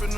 The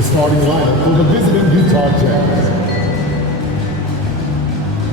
starting lineup for the visiting Utah Jazz.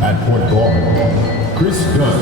At point guard, Chris Dunn.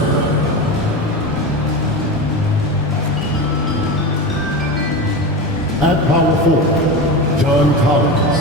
At power forward, John Collins.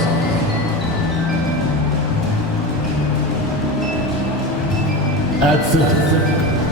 At center,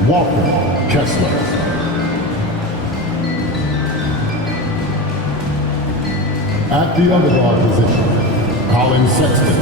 Walker Kessler. At the other guard position, Colin Sexton.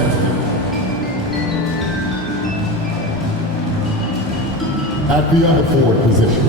At the other forward position,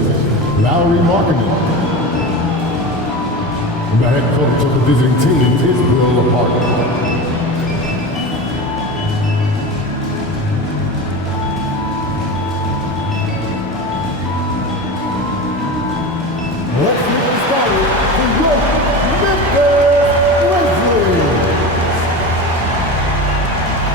Lowry Markkinen. The head coach of the visiting team is Bill Parker.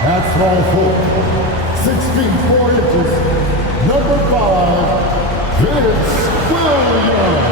At small forward, 6 feet 4 inches, number 5, Vince Williams.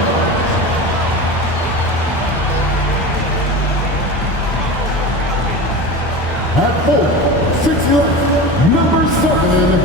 At forward, 6'11", number 7,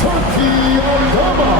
Santi Aldama.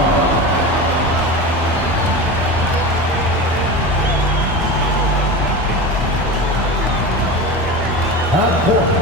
At point,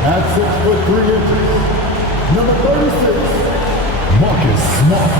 at 6'3", number 36, Marcus Smart.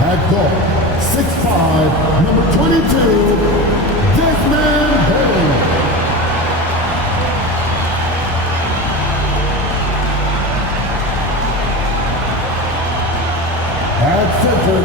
At guard, 6'5", number 22, Desmond Bain. At center,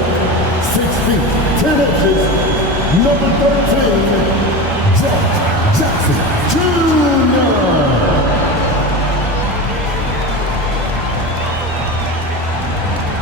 6 feet 10 inches, number 13, Josh Jackson Jr.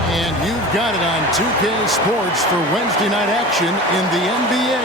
And you've got it on 2K Sports for Wednesday night action in the NBA.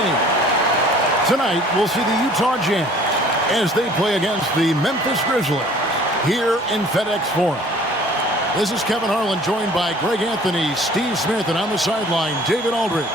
Tonight, we'll see the Utah Jazz as they play against the Memphis Grizzlies here in FedEx Forum. This is Kevin Harlan, joined by Greg Anthony, Steve Smith, and on the sideline, David Aldridge.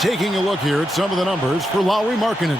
Taking a look here at some of the numbers for Lowry Markkinen.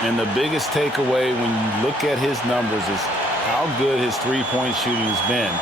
And the biggest takeaway when you look at his numbers is how good his three-point shooting has been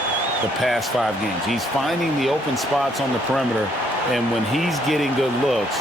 the past 5 games. He's finding the open spots on the perimeter, and when he's getting good looks,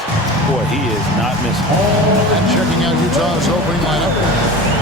boy, he is not missing. And checking out Utah's opening lineup,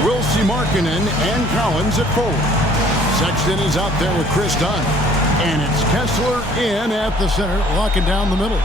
we'll see Markkinen and Collins at forward. Sexton is out there with Chris Dunn. And it's Kessler in at the center, locking down the middle.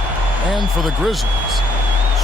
And for the Grizzlies,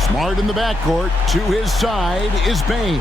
Smart in the backcourt. To his side is Bain.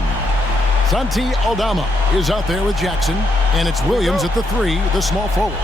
Santi Aldama is out there with Jackson. And it's Williams at the 3, the small forward.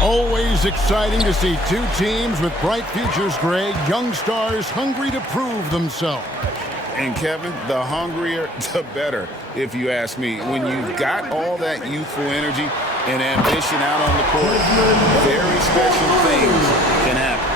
Always exciting to see 2 teams with bright futures, Greg. Young stars hungry to prove themselves. And Kevin, the hungrier, the better, if you ask me. When you've got all that youthful energy and ambition out on the court, very special things can happen.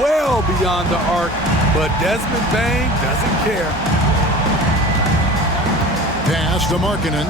Well beyond the arc, but Desmond Bain doesn't care. Pass to Markkinen.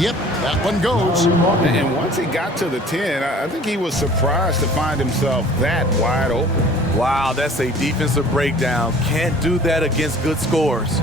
Yep, that one goes. And once he got to the 10, I think he was surprised to find himself that wide open. Wow, that's a defensive breakdown. Can't do that against good scores.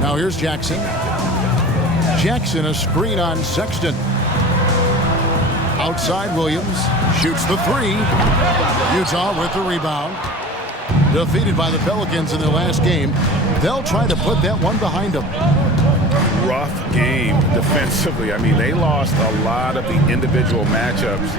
Now here's Jackson. Jackson, a screen on Sexton. Outside Williams. Shoots the 3. Utah with the rebound. Defeated by the Pelicans in their last game. They'll try to put that one behind them. Rough game defensively. I mean, they lost a lot of the individual matchups,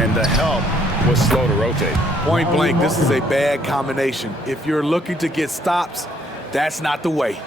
and the help was slow to rotate. Point blank, this is a bad combination. If you're looking to get stops, that's not the way.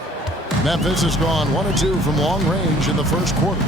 Memphis has gone 1 of 2 from long range in the first quarter.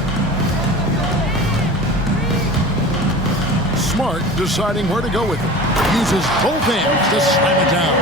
Smart deciding where to go with it. Uses both hands to slam it down.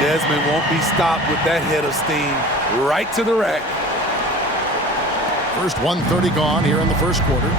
Desmond won't be stopped with that head of steam. Right to the rack. First 1:30 gone here in the first quarter.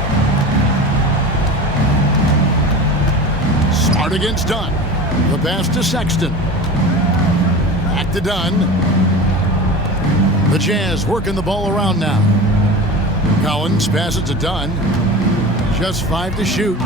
Smart against Dunn. The pass to Sexton. Back to Dunn. The Jazz working the ball around now. Collins passes to Dunn. Just 5 to shoot.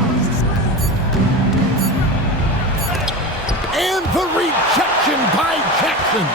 And the rejection by Jackson.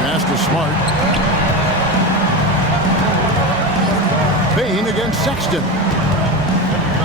Pass to Smart. Bain against Sexton.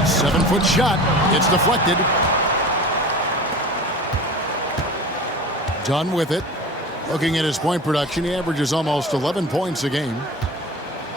7-foot shot. It's deflected. Dunn with it. Looking at his point production, he averages almost 11 points a game.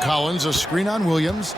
Collins, a screen on Williams.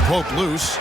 Pope loose.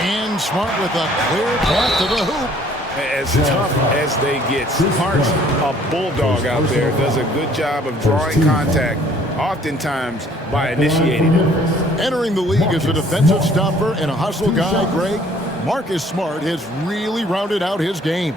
And Smart with a clear path to the hoop. As tough as they get, Smart's a bulldog out there. Does a good job of drawing contact, oftentimes by initiating it. Entering the league as a defensive stopper and a hustle guy, Greg, Marcus Smart has really rounded out his game.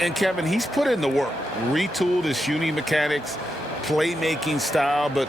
And Kevin, he's put in the work, retooled his shooting mechanics, playmaking style, but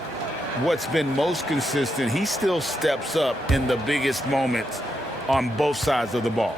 what's been most consistent, he still steps up in the biggest moments on both sides of the ball.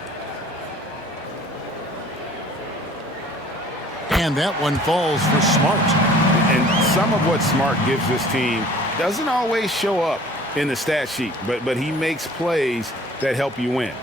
And that one falls for Smart. And some of what Smart gives this team doesn't always show up in the stat sheet, but he makes plays that help you win.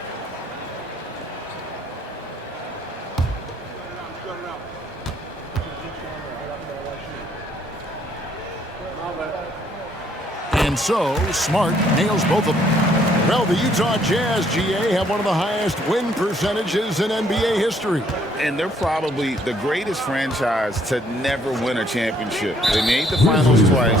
And so, Smart nails both of them. Well, the Utah Jazz, GA, have one of the highest win percentages in NBA history. And they're probably the greatest franchise to never win a championship. They made the finals twice.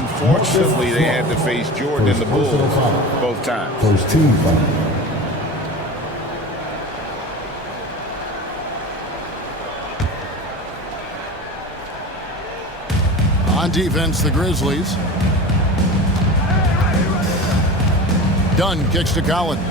Unfortunately, they had to face Jordan and the Bulls both times. First team foul. On defense, the Grizzlies. Dunn kicks to Collins.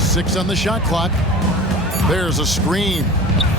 6 on the shot clock. There's a screen.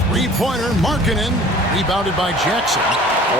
Three-pointer, Markkanen. Rebounded by Jackson.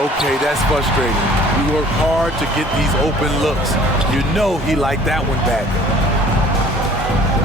Okay, that's frustrating. We work hard to get these open looks. You know he liked that one back.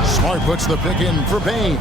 Smart puts the pick in for Bain.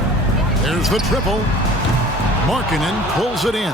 There's the triple. Markkanen pulls it in.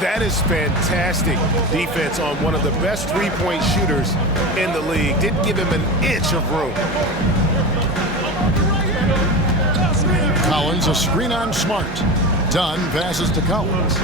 That is fantastic defense on one of the best three-point shooters in the league. Didn't give him an inch of room. Collins, a screen on Smart. Dunn passes to Collins.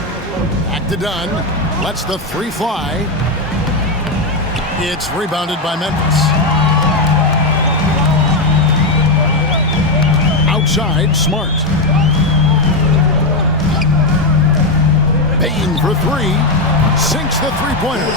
Back to Dunn. Lets the three fly. It's rebounded by Memphis. Outside, Smart. Bain for 3. Sinks the three-pointer.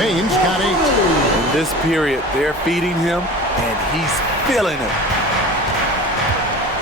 Bain's got 8. In this period, they're feeding him, and he's feeling it.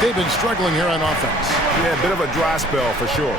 They've been struggling here on offense. Yeah, a bit of a dry spell for sure.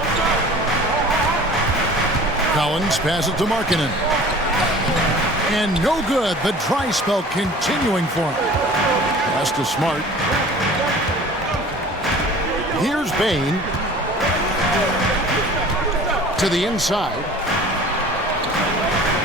Collins passes to Markkanen. And no good. The dry spell continuing for him. Pass to Smart. Here's Bain. To the inside.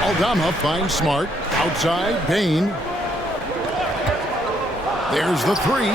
Aldama finds Smart. Outside, Bain. There's the 3.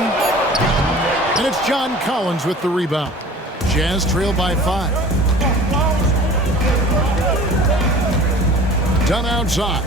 And it's John Collins with the rebound. Jazz trail by 5. Dunn outside.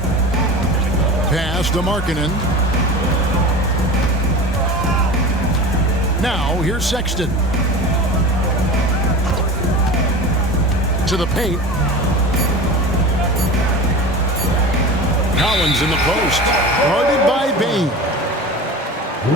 Pass to Markkanen. Now, here's Sexton. To the paint. Collins in the post. Guarded by Bain.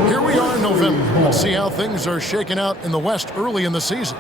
Here we are in November. Let's see how things are shaking out in the West early in the season.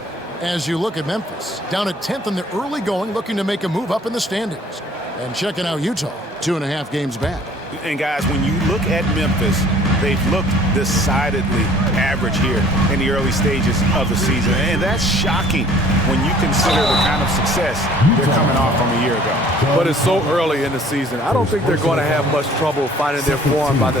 As you look at Memphis, down at 10th in the early going, looking to make a move up in the standings. And checking out Utah, 2.5 games back. And guys, when you look at Memphis, they've looked decidedly average here in the early stages of the season. And that's shocking when you consider the kind of success they're coming off from a year ago. But it's so early in the season. I don't think they're going to have much trouble finding their form by the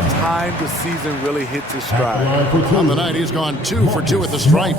time the season really hits its stride. On the night, he's gone 2 for 2 at the stripe.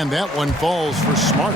And that one falls for Smart.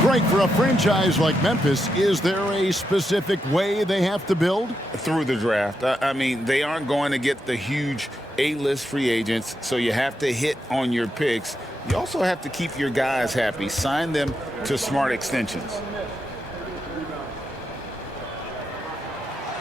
Greg, for a franchise like Memphis, is there a specific way they have to build? Through the draft. I mean, they aren't going to get the huge A-list free agents, so you have to hit on your picks. You also have to keep your guys happy. Sign them to smart extensions.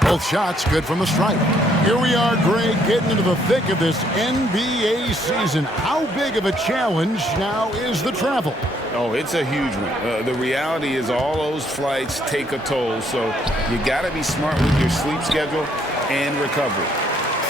Both shots good from the stripe. Here we are, Greg, getting into the thick of this NBA season. How big of a challenge now is the travel? Oh, it's a huge one. The reality is all those flights take a toll, so you got to be smart with your sleep schedule and recovery.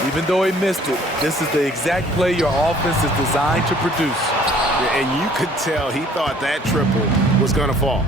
Even though he missed it, this is the exact play your offense is designed to produce. And you could tell he thought that triple was going to fall.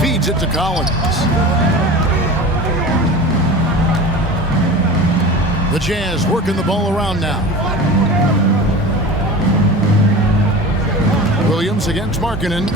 Feeds it to Collins. The Jazz working the ball around now. Williams against Markkanen.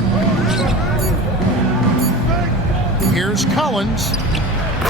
Here's Collins.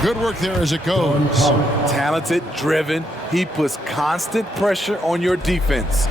Good work there as it goes. Talented, driven. He puts constant pressure on your defense.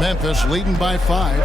Memphis leading by 5.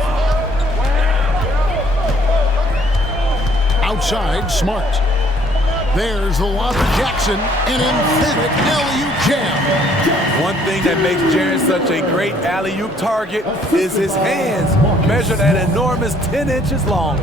Outside, Smart. There's the lob to Jackson. An emphatic alley-oop jam. One thing that makes Jaren such a great alley-oop target is his hands, measured at enormous 10 inches long.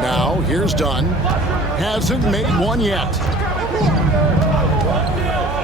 Now, here's Dunn. Hasn't made one yet.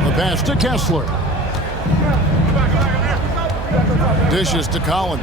The pass to Kessler. Dishes to Collins.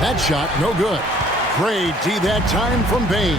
That shot, no good. Great D that time from Bain.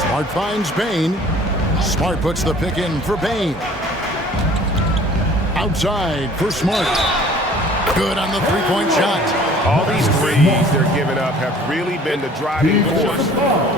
Smart finds Bain. Smart puts the pick in for Bain. Outside for Smart. Good on the three-point shot. All these threes they're giving up have really been the driving force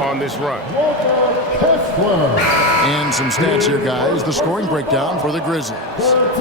on this run. And some stats here, guys. The scoring breakdown for the Grizzlies.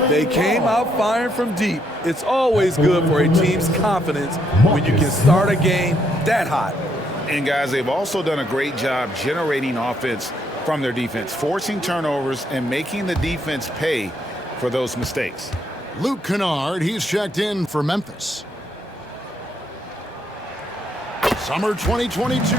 They came out firing from deep. It's always good for a team's confidence when you can start a game that hot. And, guys, they've also done a great job generating offense from their defense, forcing turnovers and making the defense pay for those mistakes. Luke Kennard, he's checked in for Memphis. Summer 2022.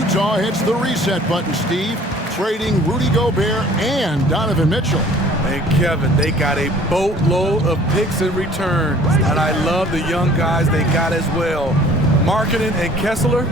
Utah hits the reset button, Steve, trading Rudy Gobert and Donovan Mitchell. And Kevin, they got a boatload of picks in return. And I love the young guys they got as well. Markkanen and Kessler,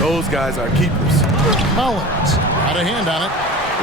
those guys are keepers. Collins had a hand on it.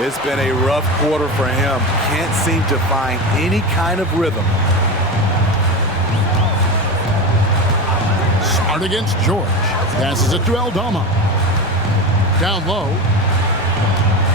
It's been a rough quarter for him. Can't seem to find any kind of rhythm. Smart against George. Passes it to Aldama. Down low.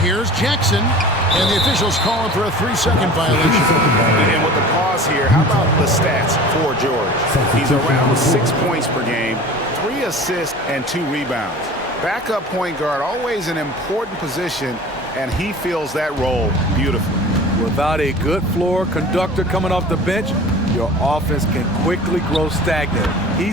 Here's Jackson. And the officials calling for a 3-second violation. And with the pause here, how about the stats for George? He's around 6 points per game, 3 assists, and 2 rebounds. Backup point guard, always an important position, and he fills that role beautifully. Without a good floor conductor coming off the bench, your offense can quickly grow stagnant. He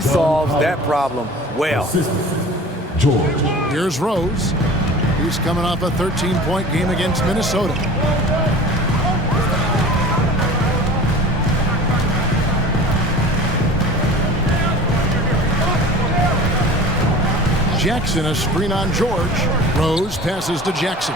solves that problem well. George. Here's Rose. He's coming off a 13-point game against Minnesota. Jackson, a screen on George. Rose passes to Jackson.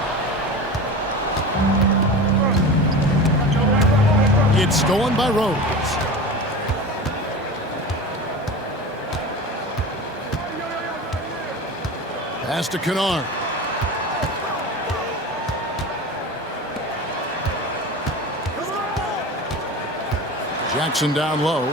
It's stolen by Rose. Pass to Kennard. Jackson down low.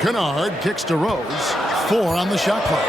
Kennard kicks to Rose. 4 on the shot clock.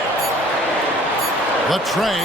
The tray.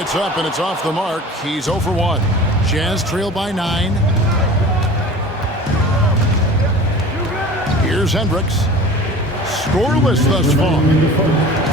It's up and it's off the mark. He's 0 for 1. Jazz trail by 9. Here's Hendricks. Scoreless thus far.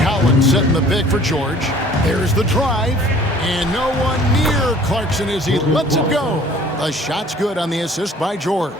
Collins setting the pick for George. There's the drive. And no one near Clarkson as he lets it go. The shot's good on the assist by George.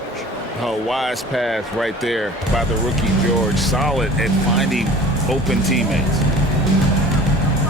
A wise pass right there by the rookie George. Solid at finding open teammates.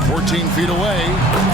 14 feet away.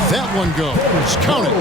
That one goes. Count it.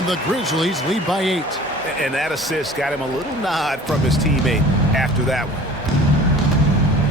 And the Grizzlies lead by 8. And that assist got him a little nod from his teammate after that one.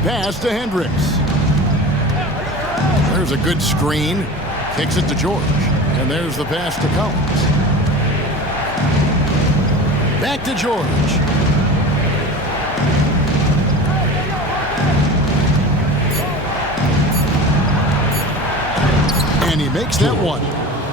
Pass to Hendricks. There's a good screen. Kicks it to George. And there's the pass to Collins. Back to George. And he makes that one.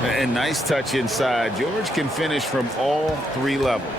And nice touch inside. George can finish from all 3 levels.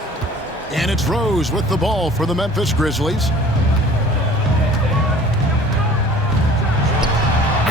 And it's Rose with the ball for the Memphis Grizzlies.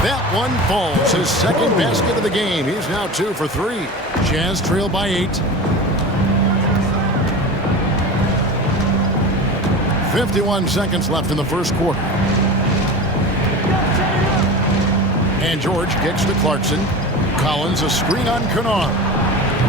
That one falls. His second basket of the game. He's now 2 for 3. Jazz trail by 8. 51 seconds left in the first quarter. And George kicks to Clarkson. Collins a screen on Kennard.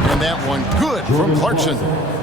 And that one good from Clarkson.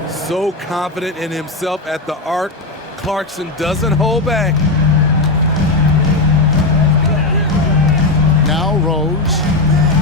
So confident in himself at the arc. Clarkson doesn't hold back. Now Rose.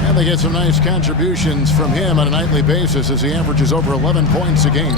And they get some nice contributions from him on a nightly basis as he averages over 11 points a game.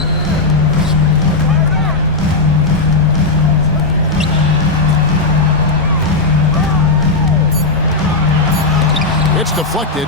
It's deflected.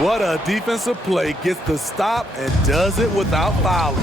What a defensive play. Gets the stop and does it without fouling.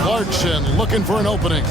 Clarkson looking for an opening.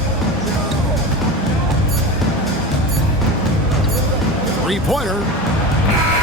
3-pointer.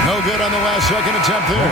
No good on the last second attempt there.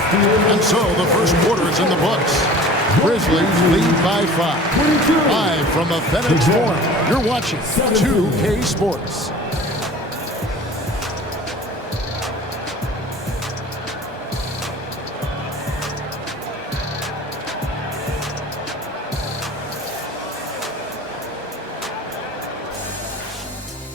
And so the first quarter is in the books. Grizzlies lead by 5. Live from the FedEx Forum. You're watching 2K Sports.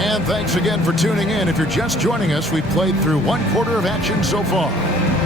And thanks again for tuning in. If you're just joining us, we've played through 1 quarter of action so far.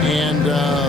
And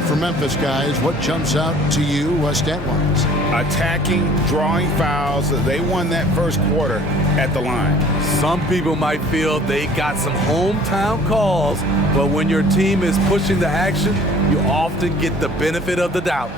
for Memphis guys, what jumps out to you stat-wise? Attacking, drawing fouls. They won that first quarter at the line. Some people might feel they got some hometown calls, but when your team is pushing the action, you often get the benefit of the doubt.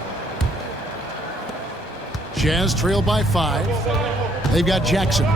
Jazz trail by 5. They've got Jackson.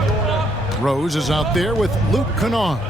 Rose is out there with Luke Kennard.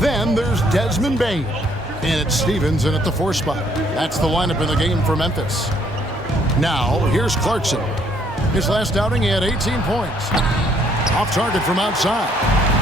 Then there's Desmond Bain. And it's Stevens in at the 4 spot. That's the lineup in the game for Memphis. Now, here's Clarkson. His last outing, he had 18 points. Off target from outside.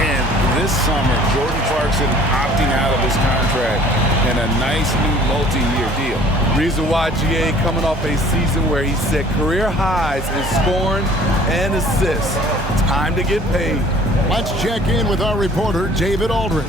And this summer, Jordan Clarkson opting out of his contract and a nice new multi-year deal. Reason why GA coming off a season where he set career highs in scoring and assists. Time to get paid. Let's check in with our reporter, David Aldridge.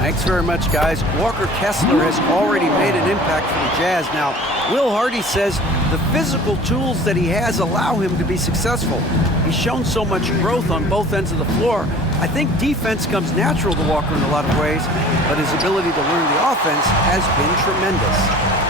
Thanks very much, guys. Walker Kessler has already made an impact for the Jazz. Now, Will Hardy says the physical tools that he has allow him to be successful. He's shown so much growth on both ends of the floor. I think defense comes natural to Walker in a lot of ways, but his ability to learn the offense has been tremendous.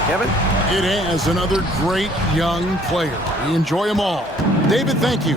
Kevin? It has another great young player. We enjoy them all. David, thank you.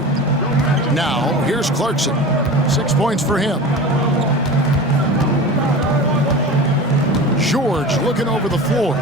Now, here's Clarkson. 6 points for him. George looking over the floor.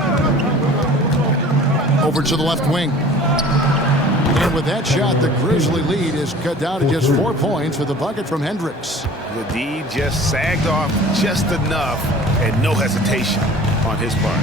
Over to the left wing. And with that shot, the Grizzly lead is cut down to just 4 points with a bucket from Hendricks. The D just sagged off just enough and no hesitation on his part.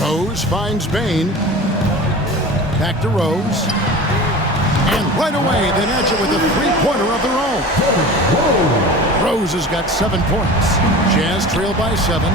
Rose finds Bain. Back to Rose. And right away, they match it with a 3-pointer of their own. Rose has got 7 points. Jazz trail by 7.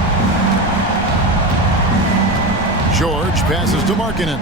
George passes to Markkanen.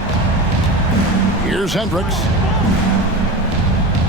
Here's Hendricks.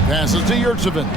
Passes to Yurtsevin.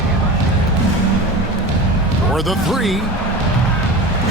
For the 3.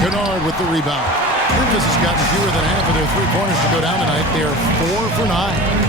Kennard with the rebound. Memphis has gotten fewer than half of their 3-pointers to go down tonight. They are 4 for 9.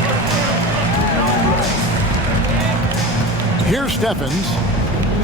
Here's Steffens,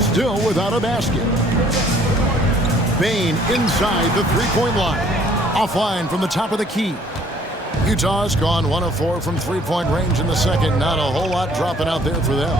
still without a basket. Bain inside the three-point line. Offline from the top of the key. Utah's gone 1 of 4 from three-point range in the second. Not a whole lot dropping out there for them.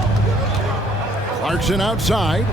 Clarkson outside.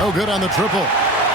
No good on the triple.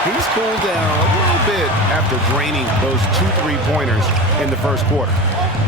He's cooled down a little bit after draining those 2 3-pointers in the first quarter.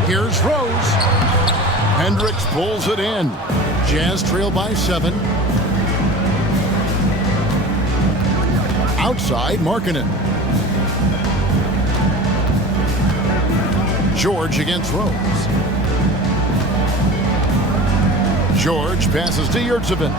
Here's Rose. Hendricks pulls it in. Jazz trail by 7. Outside, Markkanen. George against Rose. George passes to Yurtsevin.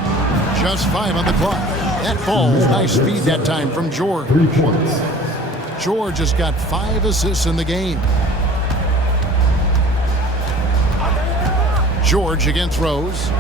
Just 5 on the clock. That ball's nice speed that time from George. 3 points. George has got 5 assists in the game. George against Rose.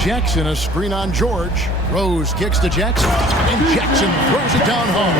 Jackson, a screen on George. Rose kicks to Jackson, and Jackson throws it down home.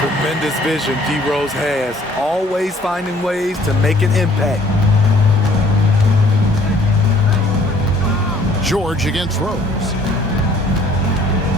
Tremendous vision D. Rose has, always finding ways to make an impact. George against Rose.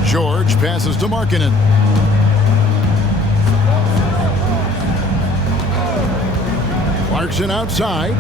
George passes to Markkanen. Clarkson outside.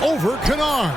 Over Kennard.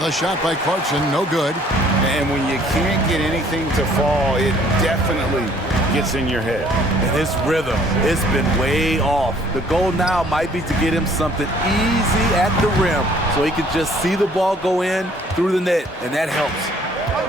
The shot by Clarkson, no good. And when you can't get anything to fall, it definitely gets in your head. And his rhythm, it's been way off. The goal now might be to get him something easy at the rim so he can just see the ball go in through the net, and that helps.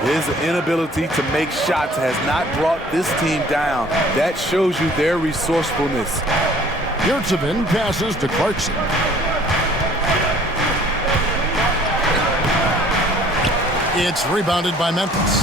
His inability to make shots has not brought this team down. That shows you their resourcefulness. Yurtsevin passes to Clarkson. It's rebounded by Memphis.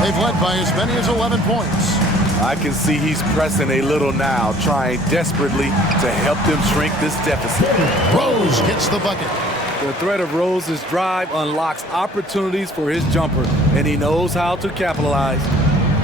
They've led by as many as 11 points. I can see he's pressing a little now, trying desperately to help them shrink this deficit. Rose gets the bucket. The threat of Rose's drive unlocks opportunities for his jumper, and he knows how to capitalize.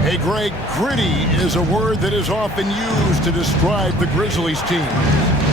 Hey, Greg, gritty is a word that is often used to describe the Grizzlies team.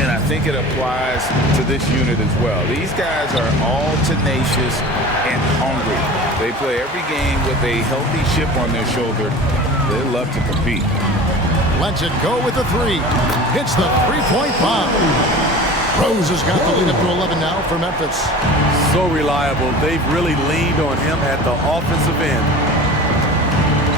And I think it applies to this unit as well. These guys are all tenacious and hungry. They play every game with a healthy chip on their shoulder. They love to compete. Lets it go with the 3. Hits the three-point bomb. Rose has got the lead up to 11 now for Memphis. So reliable. They've really leaned on him at the offensive end.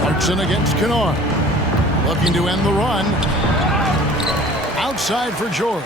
Clarkson against Kennard. Looking to end the run. Outside for George.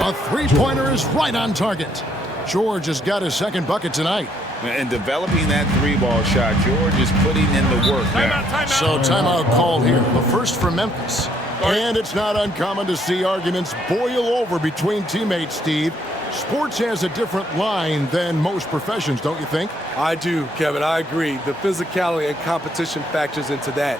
A three-pointer is right on target. George has got his second bucket tonight. And developing that 3-ball shot, George is putting in the work now. So timeout called here. The first for Memphis. And it's not uncommon to see arguments boil over between teammates, Steve. Sports has a different line than most professions, don't you think? I do, Kevin. I agree. The physicality and competition factors into that.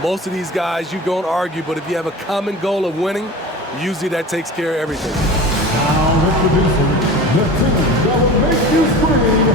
Most of these guys, you don't argue, but if you have a common goal of winning, usually that takes care of everything. Now introducing the team that will make you scream,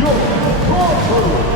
your CROSSPLAY.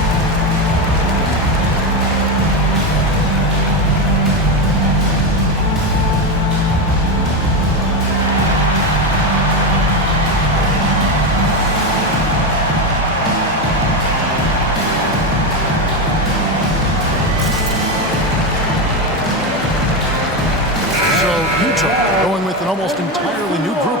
Going with an almost entirely new group.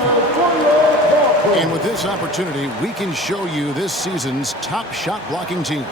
And with with this opportunity, we can show you this season's top shot blocking teams.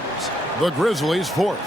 The Grizzlies 4th.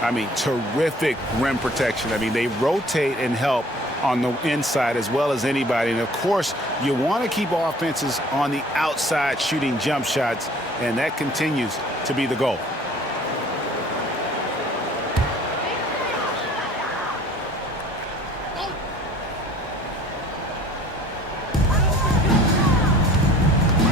I mean, terrific rim protection. I mean, they rotate and help on the inside as well as anybody. And, of course, you want to keep offenses on the outside shooting jump shots, and that continues to be the goal.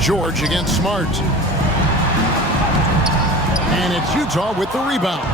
George against Smart. And it's Utah with the rebound.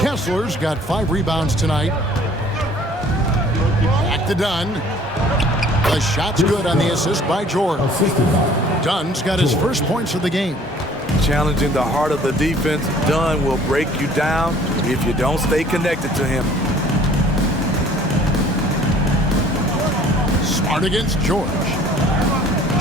Kessler's got 5 rebounds tonight. Back to Dunn. The shot's good on the assist by George. Dunn's got his first points of the game. Challenging the heart of the defense, Dunn will break you down if you don't stay connected to him. Smart against George.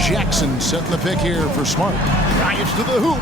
Jackson setting the pick here for Smart. Drives to the hoop.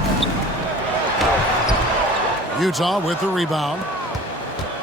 Utah with the rebound.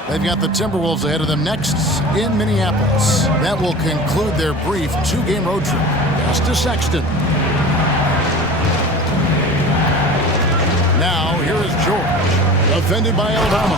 They've got the Timberwolves ahead of them next in Minneapolis. That will conclude their brief 2-game road trip. Pass to Sexton. Now here is George. Defended by Alabama.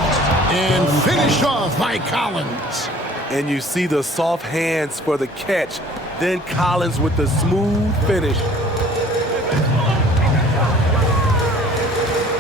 And finished off by Collins. And you see the soft hands for the catch. Then Collins with the smooth finish.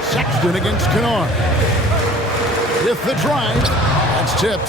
Sexton against Kennard. With the drive. That's tipped.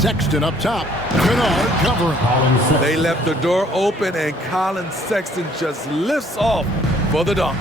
Sexton up top. Kennard covering. They left the door open, and Collins Sexton just lifts off for the dunk.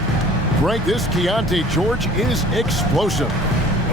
Greg, this Keontae George is explosive.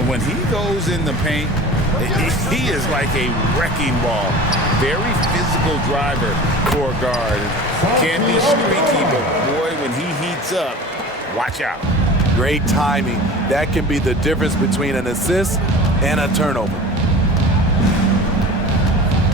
When he goes in the paint, he is like a wrecking ball. Very physical driver for a guard. Can be streaky, but boy, when he heats up, watch out. Great timing. That can be the difference between an assist and a turnover.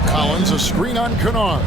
Collins, a screen on Kennard.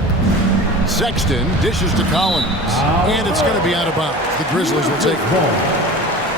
Sexton dishes to Collins. And it's going to be out of bounds. The Grizzlies will take the ball.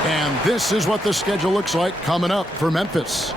And this is what the schedule looks like coming up for Memphis.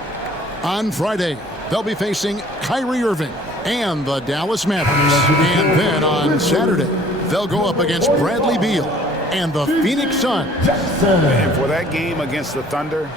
On Friday, they'll be facing Kyrie Irving and the Dallas Mavericks. And then on Saturday, they'll go up against Bradley Beal and the Phoenix Suns. And for that game against the Thunder,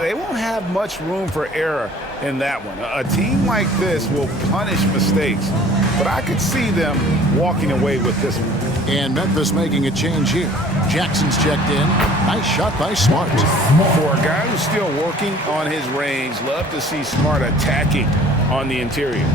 they won't have much room for error in that one. A team like this will punish mistakes, but I could see them walking away with this one. And Memphis making a change here. Jackson's checked in. Nice shot by Smart. For a guy who's still working on his range, love to see Smart attacking on the interior.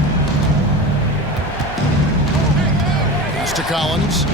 Pass to Collins.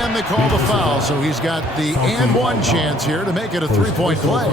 And they call the foul, so he's got the and-one chance here to make it a 3-point play.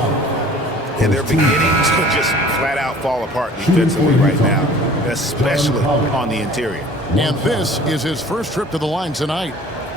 And they're beginning to just flat out fall apart defensively right now, especially on the interior. And this is his first trip to the line tonight.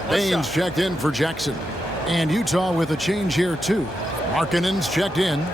Baines checked in for Jackson. And Utah with a change here, too. Markkanen's checked in.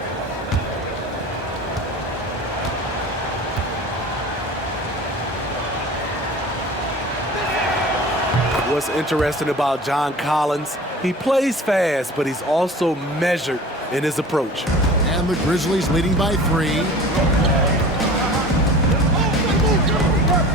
What's interesting about John Collins, he plays fast, but he's also measured in his approach. And the Grizzlies leading by 3.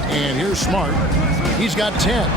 And here's Smart. He's got 10.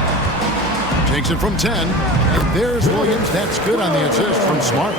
Takes it from 10. And there's Williams. That's good on the assist from Smart.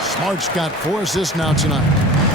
Smart's got 4 assists now tonight.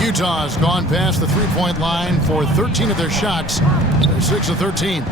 Utah has gone past the 3-point line for 13 of their shots. They're 6 of 13.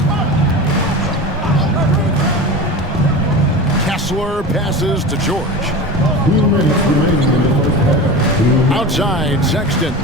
Kessler passes to George. Outside, Sexton.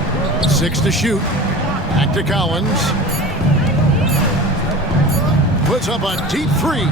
6 to shoot. Back to Collins. Puts up a deep 3.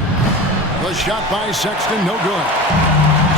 The shot by Sexton, no good.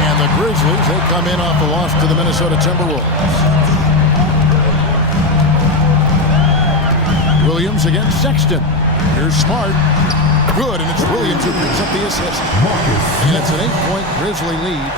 And the Grizzlies, they come in off the loss to the Minnesota Timberwolves. Williams against Sexton. Here's Smart. Good, and it's Williams who picks up the assist. And it's an 8-point Grizzly lead.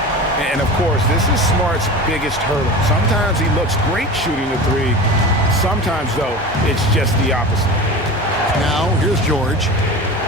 And, of course, this is Smart's biggest hurdle. Sometimes he looks great shooting the 3. Sometimes, though, it's just the opposite. Now, here's George.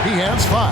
He has 5.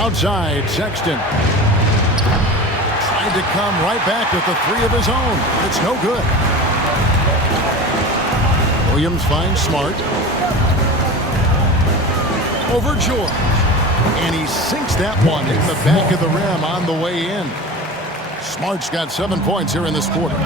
Outside, Sexton. Trying to come right back with the 3 of his own. It's no good. Williams finds Smart. Over George. And he sinks that one in the back of the rim on the way in. Smart's got 7 points here in this quarter.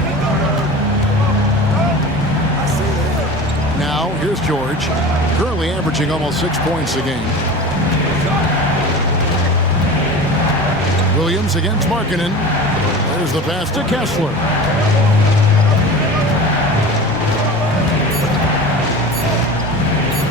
Now, here's George, currently averaging almost 6 points a game. Williams against Markkanen. There's the pass to Kessler.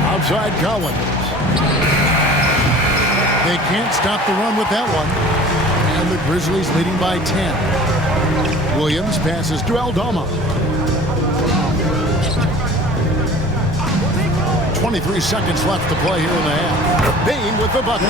Outside Collins. They can't stop the run with that one. And the Grizzlies leading by 10. Williams passes to Aldama. 23 seconds left to play here in the half. Bain with the bucket.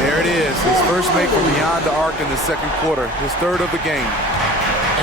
There it is. His first make from beyond the arc in the second quarter. His third of the game.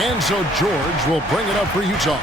And so George will bring it up for Utah.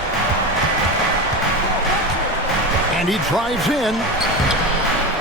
And he drives in.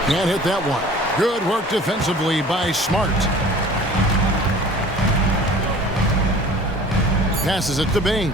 Can't hit that one. Good work defensively by Smart. Passes it to Bain.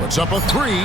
Puts up a three.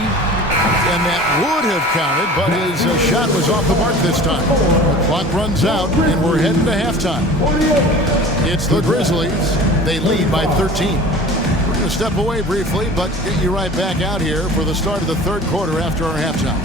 And that would have counted, but his shot was off the mark this time. The clock runs out, and we're heading to halftime. It's the Grizzlies. They lead by 13. We're going to step away briefly, but get you right back out here for the start of the third quarter after our halftime.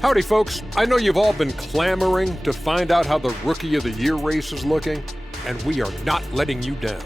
Howdy, folks. I know you've all been clamoring to find out how the Rookie of the Year race is looking, and we are not letting you down.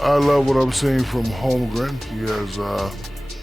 I love what I'm seeing from Holmgren. He has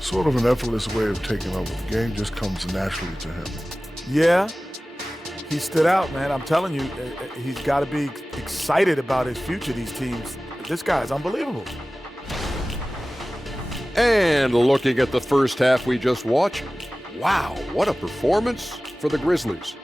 sort of an effortless way of taking over. The game just comes naturally to him. Yeah, he stood out, man. I'm telling you, he's got to be excited about his future, these teams. This guy's unbelievable. And looking at the first half we just watched, wow, what a performance for the Grizzlies.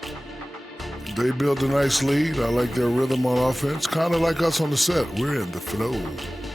They built a nice lead. I like their rhythm on offense. Kind of like us on the set. We're in the flow.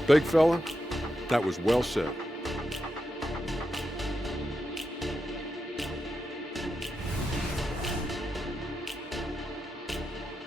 Big fella, that was well said.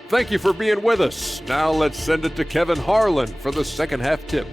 Thank you for being with us. Now let's send it to Kevin Harlan for the second half tip.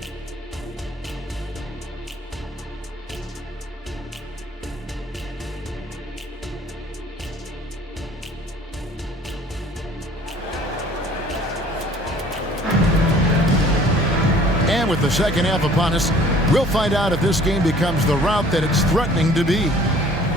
And with the second half upon us, we'll find out if this game becomes the route that it's threatening to be.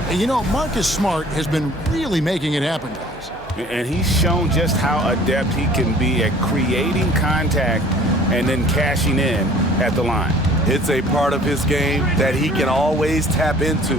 And you know, Marcus Smart has been really making it happen, guys. And he's shown just how adept he can be at creating contact and then cashing in at the line. It's a part of his game that he can always tap into.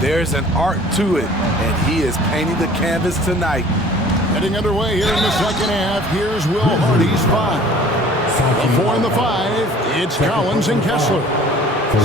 There's an art to it, and he is painting the canvas tonight. Heading underway here in the second half, here's Will Hardy's five. The 4 and the 5, it's Collins and Kessler.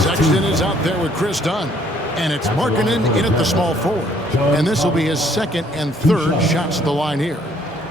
Sexton is out there with Chris Dunn. And it's Markkanen in at the small forward. And this will be his second and third shots at the line here.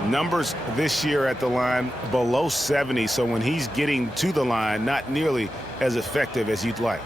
Numbers this year at the line below 70, so when he's getting to the line, not nearly as effective as you'd like.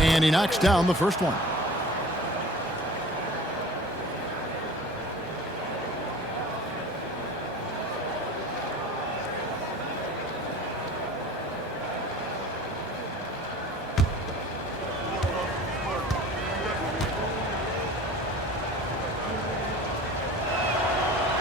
And he knocks down the first one.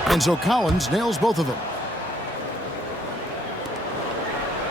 And so Collins nails both of them.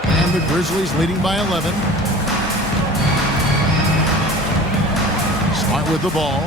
And the Grizzlies leading by 11. Smart with the ball.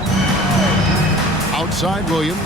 Outside Williams.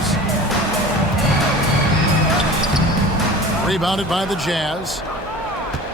Rebounded by the Jazz.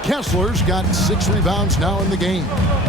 Kessler's got 6 rebounds now in the game.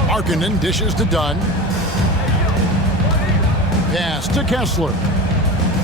Markkanen dishes to Dunn. Pass to Kessler.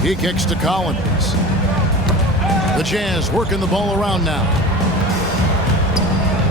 He kicks to Collins. The Jazz working the ball around now.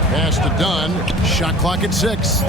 Pass to Dunn. Shot clock at 6.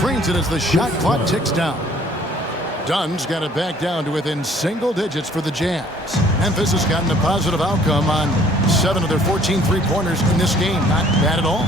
trains it as the shot clock ticks down. Dunn's got it back down to within single digits for the Jazz. Memphis has gotten a positive outcome on 7 of their 14 three-pointers in this game. Not bad at all.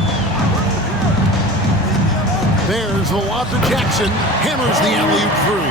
There's a lob to Jackson. Hammers the alley-oop through.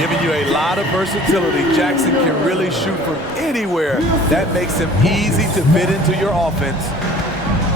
Giving you a lot of versatility. Jackson can really shoot from anywhere. That makes him easy to fit into your offense.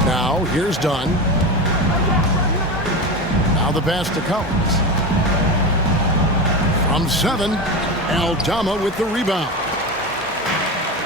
Now, here's Dunn. Now the pass to Collins. From 7, Aldama with the rebound.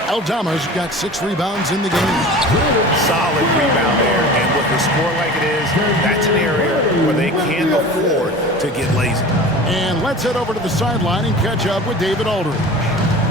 Aldama's got 6 rebounds in the game. Solid rebound there. And with the score like it is, that's an area where they can't afford to get lazy. And let's head over to the sideline and catch up with David Aldridge.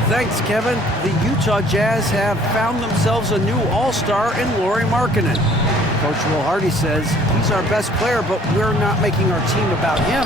Thanks, Kevin. The Utah Jazz have found themselves a new all-star in Lauri Markkanen. Coach Will Hardy says he's our best player, but we're not making our team about him.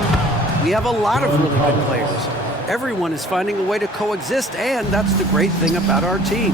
We have a lot of really good players. Everyone is finding a way to coexist, and that's the great thing about our team.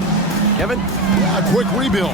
Kevin? A quick rebuild.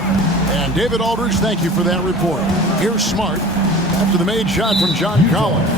And David Aldridge, thank you for that report. Here's Smart after the made shot from John Collins.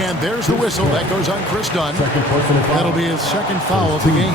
And there's the whistle. That goes on Chris Dunn. That'll be his second foul of the game.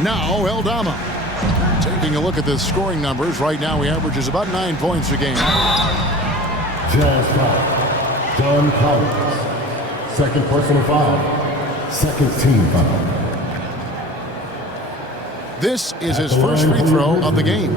Now, Aldama. Taking a look at the scoring numbers, right now he averages about 9 points a game. Jazz foul. John Collins. Second personal foul. Second team foul. This is his first free throw of the game.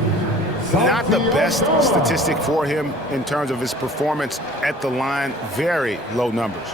Not the best statistic for him in terms of his performance at the line. Very low numbers.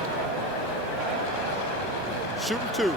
Shooting 2.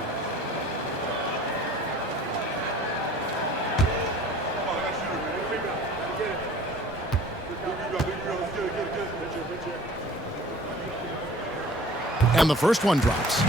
And the first one drops.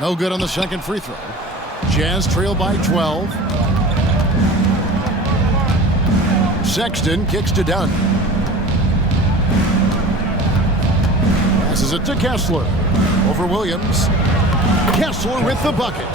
No good on the second free throw. Jazz trail by 12. Sexton kicks to Dunn. Passes it to Kessler. Over Williams. Kessler with the bucket.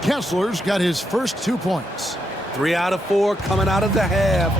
Kessler's got his first 2 points. 3 out of 4 coming out of the half,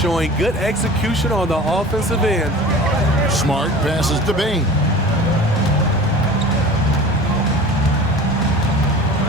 showing good execution on the offensive end. Smart passes to Bain.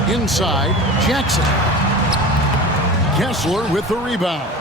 Inside, Jackson. Kessler with the rebound.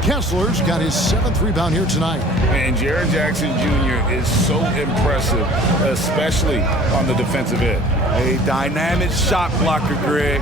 Kessler's got his 7th rebound here tonight. And Jaren Jackson Jr. is so impressive, especially on the defensive end. A dynamic shot blocker, Greg.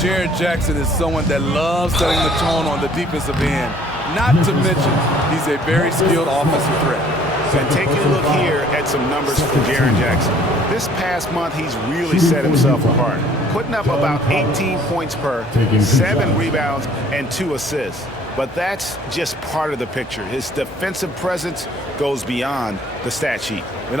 Jaren Jackson is someone that loves setting the tone on the defensive end. Not to mention, he's a very skilled offensive threat. And take a look here at some numbers from Jaren Jackson. This past month, he's really set himself apart, putting up about 18 points per, 7 rebounds, and 2 assists. But that's just part of the picture. His defensive presence goes beyond the stat sheet. And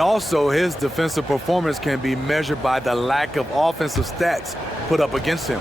also, his defensive performance can be measured by the lack of offensive stats put up against him.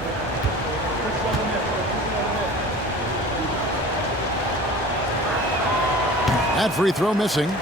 That free throw missing.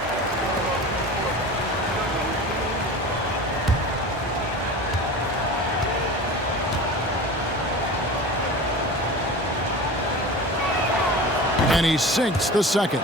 And he sinks the second.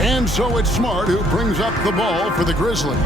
And so it's Smart who brings up the ball for the Grizzlies.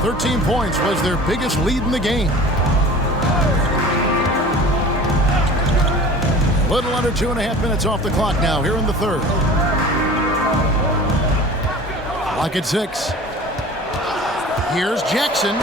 13 points was their biggest lead in the game. Little under 2.5 minutes off the clock now here in the third. Clock at 6. Here's Jackson.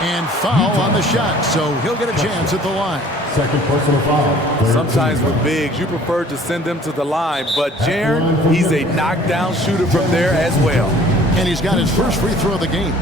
And foul on the shot, so he'll get a chance at the line. Second personal foul. Sometimes with bigs, you prefer to send them to the line, but Jaren, he's a knockdown shooter from there as well. And he's got his first free throw of the game.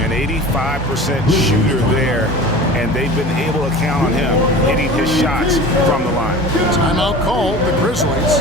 An 85% shooter there. and they've been able to count on him hitting his shots from the line. Timeout called, the Grizzlies.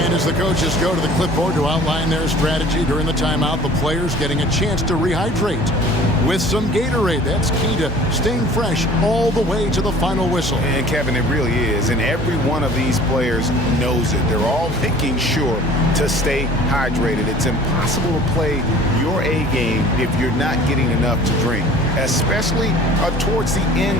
And as the coaches go to the clipboard to outline their strategy during the timeout, the players getting a chance to rehydrate with some Gatorade. That's key to staying fresh all the way to the final whistle. And Kevin, it really is. And every one of these players knows it. They're all making sure to stay hydrated. It's impossible to play your A game if you're not getting enough to drink, especially towards the end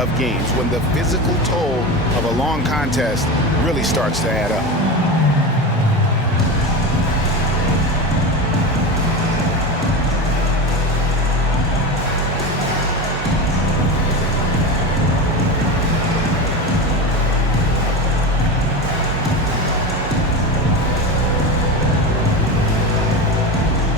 of games when the physical toll of a long contest really starts to add up.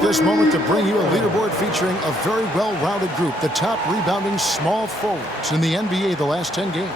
This moment to bring you a leaderboard featuring a very well-rounded group, the top rebounding small forwards in the NBA the last 10 games.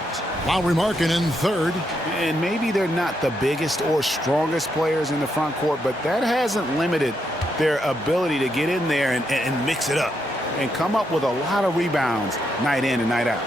Lauri Markkanen third. And maybe they're not the biggest or strongest players in the front court, but that hasn't limited their ability to get in there and mix it up and come up with a lot of rebounds night in and night out.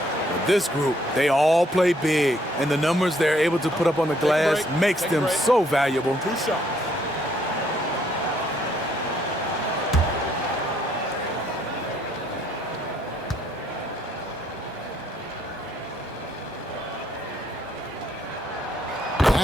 This group, they all play big, and the numbers they're able to put up on the glass makes them so valuable.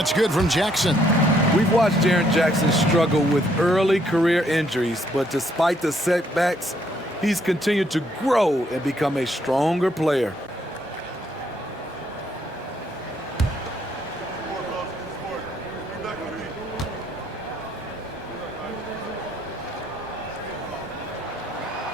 That's good from Jackson. We've watched Jaren Jackson struggle with early career injuries, but despite the setbacks, he's continued to grow and become a stronger player.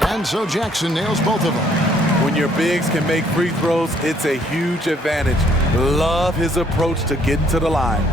And so Jackson nails both of them. When your bigs can make free throws, it's a huge advantage. Love his approach to getting to the line.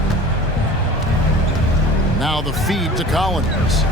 Now the feed to Collins.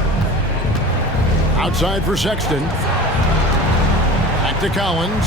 Outside for Sexton. Back to Collins.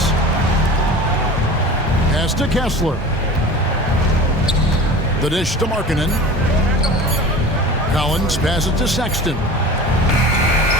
Pass to Kessler. The dish to Markkanen. Collins passes to Sexton.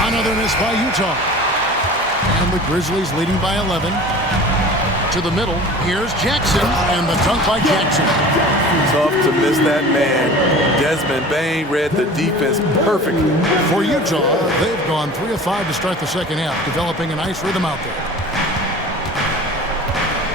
Another miss by Utah. And the Grizzlies leading by 11. To the middle, here's Jackson, and the dunk by Jackson. Tough to miss that man. Desmond Bane read the defense perfectly. For Utah, they've gone 3 of 5 to start the second half, developing a nice rhythm out there.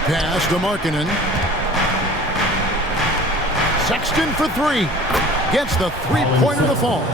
Pass to Markkanen. Sexton for 3. Gets the three-pointer to fall.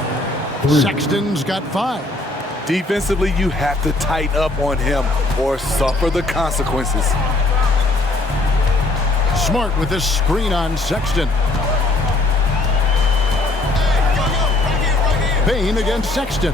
Sexton's got 5. Defensively, you have to tighten up on him or suffer the consequences. Smart with this screen on Sexton. Payne against Sexton.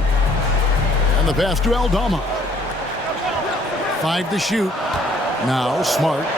And the pass to Aldama. 5 to shoot. Now Smart.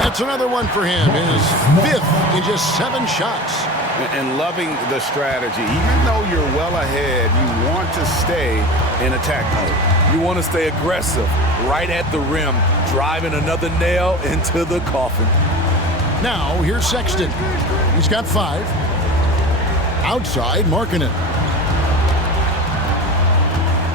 That's another one for him. His 5th in just 7 shots. And loving the strategy. Even though you're well ahead, you want to stay in attack mode. You want to stay aggressive, right at the rim, driving another nail into the coffin. Now, here's Sexton. He's got 5. Outside, Markkanen.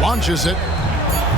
Launches it.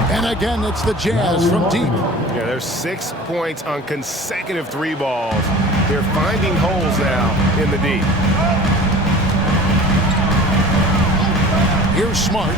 And again, it's the Jazz from deep. Yeah, there's 6 points on consecutive 3 balls. They're finding holes now in the D. Here's Smart.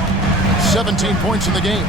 17 points in the game.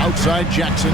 Outside Jackson.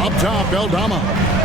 Up top, Aldama.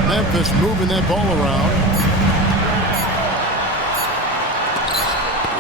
Memphis moving that ball around.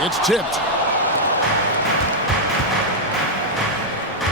It's tipped.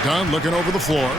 Dunn looking over the floor.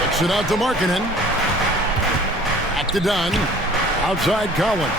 Kicks it out to Markkanen. Back to Dunn. Outside Collins.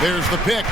There's the pick.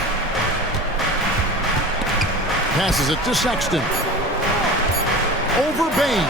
Passes it to Sexton. Over Bain.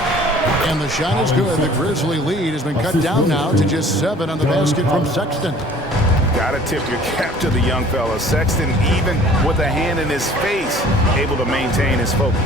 And the shot is good. The Grizzly lead has been cut down now to just 7 on the basket from Sexton. Got to tip your cap to the young fella. Sexton, even with a hand in his face, able to maintain his focus.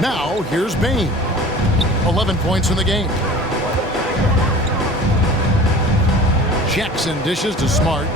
Now, here's Bain. 11 points in the game. Jackson dishes to Smart.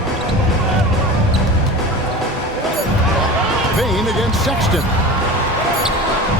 Bain against Sexton.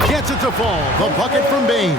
Gets it to fall. The bucket from Bain.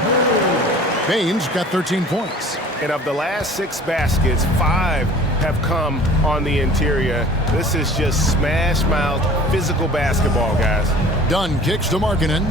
Bain's got 13 points. And of the last 6 baskets, 5 have come on the interior. This is just smash mouth physical basketball, guys. Dunn kicks to Markkanen.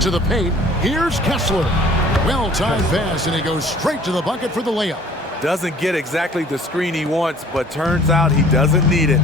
To the paint. Here's Kessler. Well-timed pass, and he goes straight to the bucket for the layup. Doesn't get exactly the screen he wants, but turns out he doesn't need it.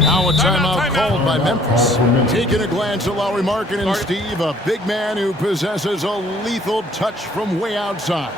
Now a timeout called by Memphis. Taking a glance at Lauri Markkanen, Steve, a big man who possesses a lethal touch from way outside.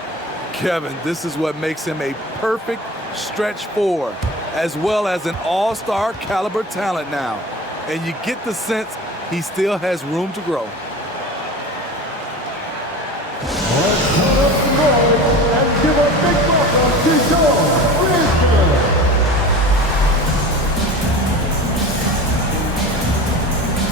Kevin, this is what makes him a perfect stretch 4, as well as an all-star caliber talent now. And you get the sense he still has room to grow.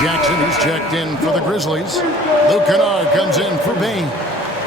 Jackson is checked in for the Grizzlies. Luke Kennard comes in for Bain.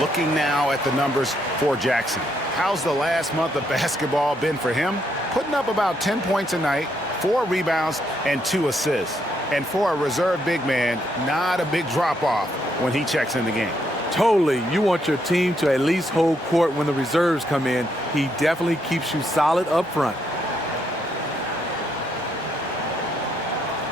Looking now at the numbers for Jackson. How's the last month of basketball been for him? Putting up about 10 points a night, 4 rebounds, and 2 assists. And for a reserve big man, not a big drop-off when he checks in the game. Totally. You want your team to at least hold court when the reserves come in. He definitely keeps you solid up front.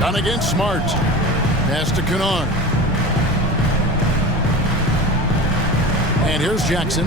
Done against Smart. Pass to Kennard. And here's Jackson.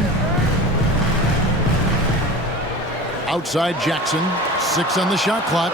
Outside Jackson. 6 on the shot clock.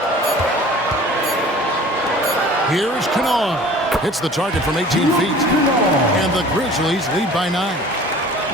Here's Kennard. Hits the target from 18 feet. And the Grizzlies lead by 9.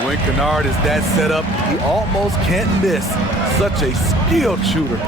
When Kennard is that set up, he almost can't miss. Such a skilled shooter.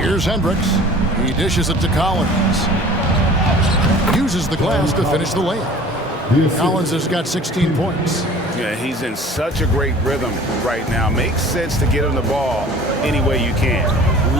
Here's Hendricks. He dishes it to Collins. Uses the glass to finish the layup. Collins has got 16 points. Yeah, he's in such a great rhythm right now. Makes sense to get him the ball any way you can.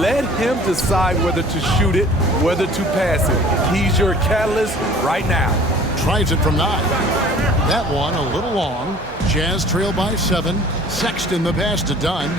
Let him decide whether to shoot it, whether to pass it. He's your catalyst right now. Tries it from 9. That one a little long. Jazz trail by 7. Sexton the pass to Dunn.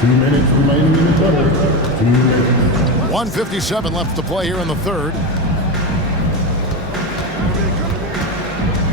2 minutes remaining in the third. 2 minutes. 1:57 left to play here in the third.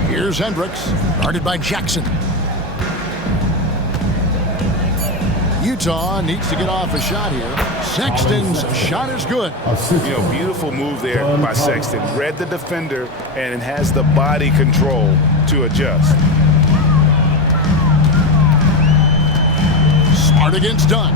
Here's Hendricks, guarded by Jackson. Utah needs to get off a shot here. Sexton's shot is good. You know, beautiful move there by Sexton. Read the defender and has the body control to adjust. Smart against Dunn.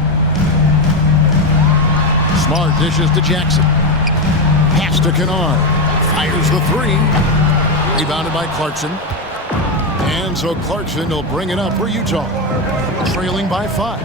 Smart dishes to Jackson. Pass to Kennard. Fires the 3. Rebounded by Clarkson. And so Clarkson will bring it up for Utah. Trailing by 5.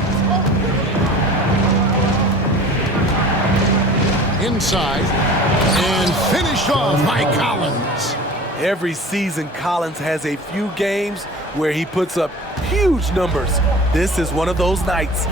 inside and finished off by Collins. Every season, Collins has a few games where he puts up huge numbers. This is one of those nights.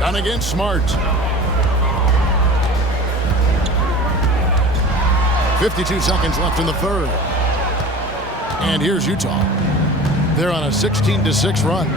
Done against Smart. 52 seconds left in the third. And here's Utah. They're on a 16-6 run.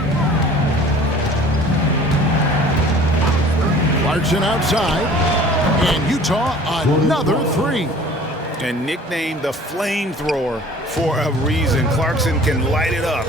Clarkson outside. And Utah another three. And nicknamed the flamethrower for a reason. Clarkson can light it up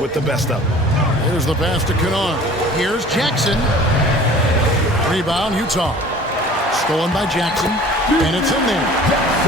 with the best of them. Here's the pass to Kennard. Here's Jackson. Rebound, Utah. Stolen by Jackson, and it's in there.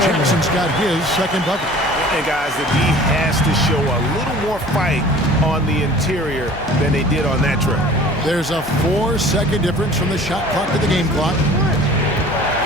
Jackson's got his second bucket. And guys, the D has to show a little more fight on the interior than they did on that trip. There's a 4-second difference from the shot clock to the game clock.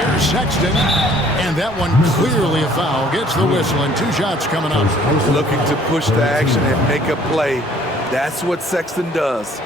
Here's Sexton, and that one clearly a foul. Gets the whistle, and 2 shots coming up. Looking to push the action and make a play. That's what Sexton does.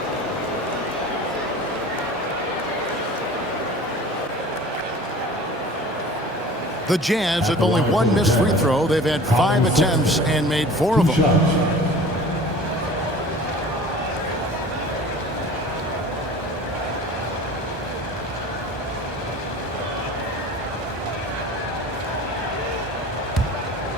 The Jazz, with only one missed free throw, they've had 5 attempts and made 4 of them.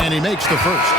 And he makes the first.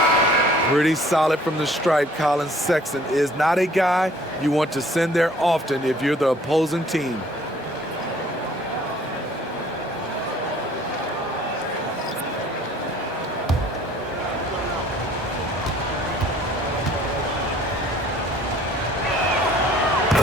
Pretty solid from the stripe. Colin Sexton is not a guy you want to send there often if you're the opposing team.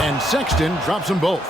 And Sexton drops them both.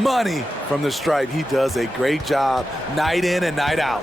Money from the stripe. He does a great job night in and night out.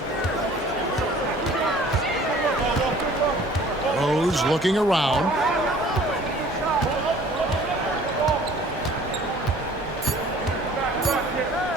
Rose looking around.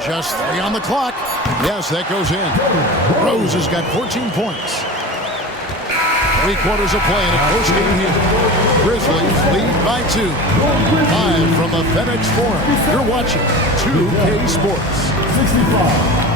Just 3 on the clock. Yes, that goes in. Rose has got 14 points. 3 quarters of play in a close game here. Grizzlies lead by 2. Live from the FedEx Forum. You're watching 2K Sports. 65.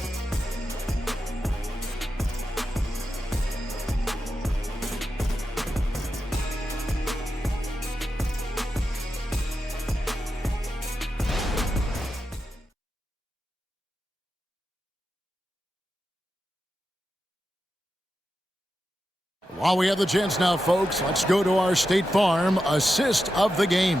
While we have the chance now, folks, let's go to our State Farm assist of the game.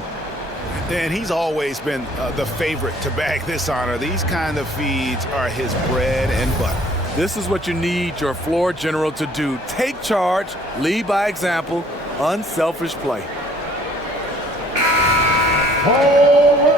And he's always been the favorite to bag this honor. These kind of feeds are his bread and butter. This is what you need your floor general to do. Take charge, lead by example, unselfish play.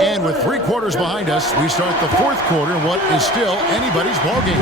And with 3 quarters behind us, we start the 4th quarter in what is still anybody's ballgame.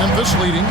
Memphis leading.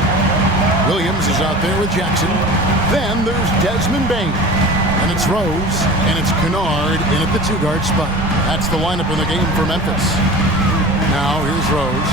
Williams is out there with Jackson. Then there's Desmond Bain. And it's Rose, and it's Kennard in at the 2-guard spot. That's the lineup in the game for Memphis. Now here's Rose.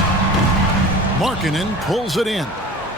Markkanen pulls it in.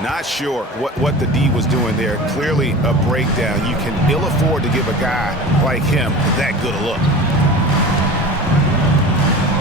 Not sure what the D was doing there. Clearly a breakdown. You can ill afford to give a guy like him that good a look.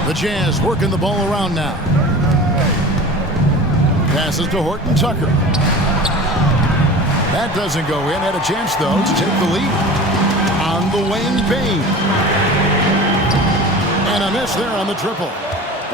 The Jazz working the ball around now. Passes to Horton Tucker. That doesn't go in. Had a chance, though, to take the lead. On the wing, Bain. And a miss there on the triple.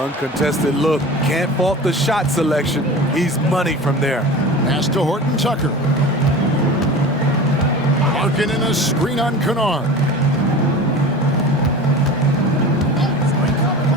Uncontested look. Can't fault the shot selection. He's money from there. Pass to Horton Tucker. Markkanen a screen on Kennard.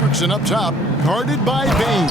Clarkson up top. Guarded by Bain.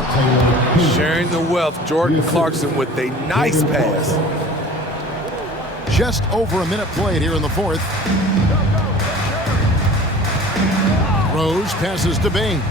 Sharing the wealth. Jordan Clarkson with a nice pass. Just over a minute played here in the 4th. Rose passes to Bain.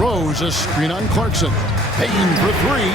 Rose a screen on Clarkson. Payton for three.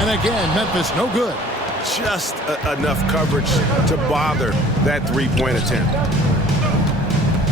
And again, Memphis no good. Just enough coverage to bother that three-point attempt.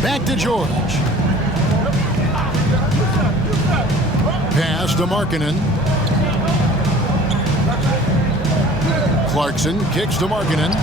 Back to George. Pass to Markkanen. Clarkson kicks to Markkanen.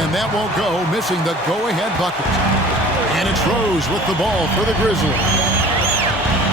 And that won't go, missing the go-ahead bucket. And it's Rose with the ball for the Grizzlies.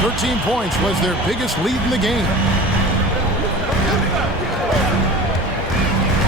13 points was their biggest lead in the game.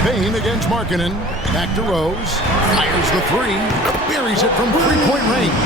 Payne against Markkanen. Back to Rose. Fires the three. Buries it from three-point range.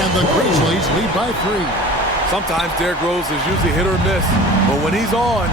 And the Grizzlies lead by 3. Sometimes Derrick Rose is usually hit or miss, but when he's on,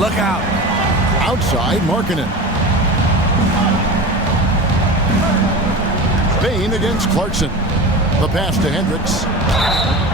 look out. Outside, Markkanen. Payne against Clarkson. The pass to Hendricks.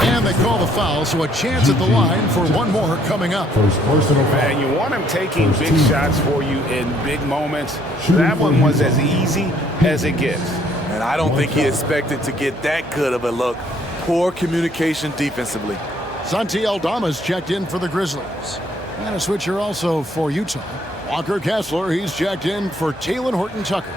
And they call the foul, so a chance at the line for one more coming up. And you want him taking big shots for you in big moments. That one was as easy as it gets. And I don't think he expected to get that good of a look. Poor communication defensively. Santi Aldama's checked in for the Grizzlies. And a switcher also for Utah. Walker Kessler, he's checked in for Talen Horton-Tucker.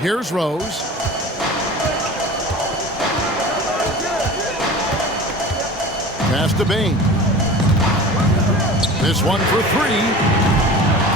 Here's Rose. Pass to Bain. This one for 3.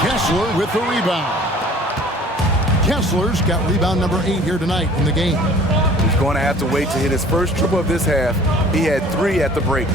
Kessler with the rebound. Kessler's got rebound number 8 here tonight in the game. He's going to have to wait to hit his first triple of this half. He had 3 at the break.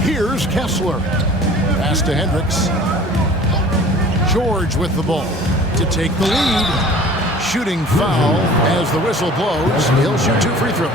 Here's Kessler. Pass to Hendricks. George with the ball to take the lead. Shooting foul as the whistle blows. He'll shoot 2 free throws.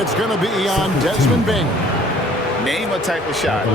It's going to be on Desmond Bain. Name a type of shot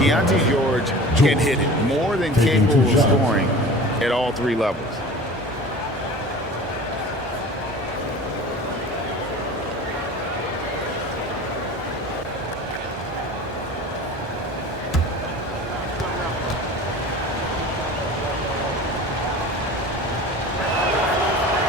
Deontay George can hit it. More than capable of scoring at all 3 levels.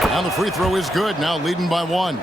Now the free throw is good, now leading by 1.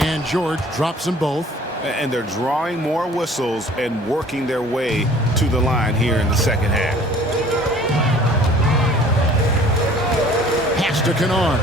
And George drops them both. And they're drawing more whistles and working their way to the line here in the second half. To Kennard.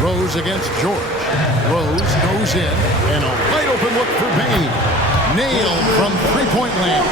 Rose against George. Rose goes in, and a wide open look for Bain. Nailed from three-point land.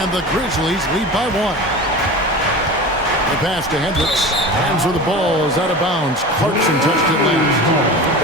And the Grizzlies lead by 1. The pass to Hendricks. Hands where the ball is out of bounds. Clarkson touched it last.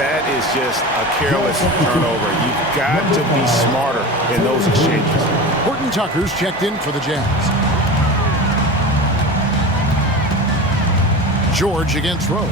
That is just a careless turnover. You've got to be smarter in those exchanges. Horton-Tucker's checked in for the Jazz. George against Rose.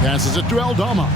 Passes it to Aldama.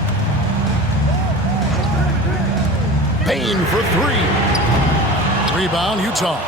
Payne for 3. Rebound, Utah.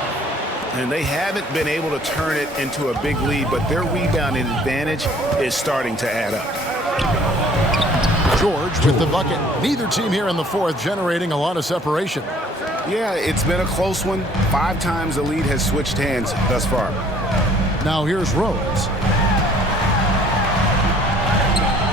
And they haven't been able to turn it into a big lead, but their rebounding advantage is starting to add up. George with the bucket. Neither team here in the 4th generating a lot of separation. Yeah, it's been a close one. 5 times the lead has switched hands thus far. Now here's Rose.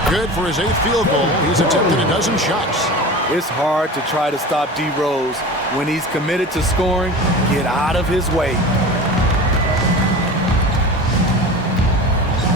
Good for his 8th field goal. He's attempted a dozen shots. It's hard to try to stop D. Rose. When he's committed to scoring, get out of his way.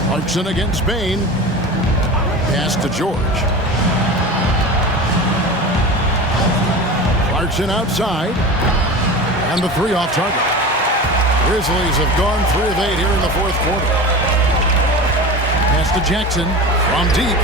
Clarkson against Bain. Pass to George. Clarkson outside. And the 3 off target. Grizzlies have gone 3 of 8 here in the 4th quarter. Pass to Jackson from deep.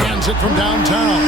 Hands it from downtown.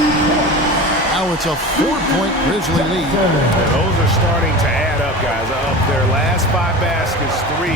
Now it's a 4-point Grizzly lead. Those are starting to add up, guys. Of their last 5 baskets, 3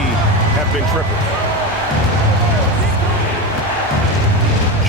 have been tripled.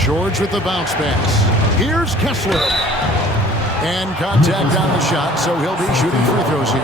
George with the bounce pass. Here's Kessler. And contact on the shot, so he'll be shooting free throws here.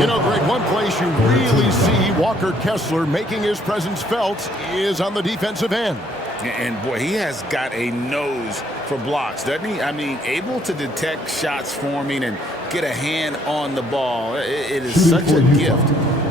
You know, Greg, one place you really see Walker Kessler making his presence felt is on the defensive end. And boy, he has got a nose for blocks, doesn't he? I mean, able to detect shots forming and get a hand on the ball. It is such a gift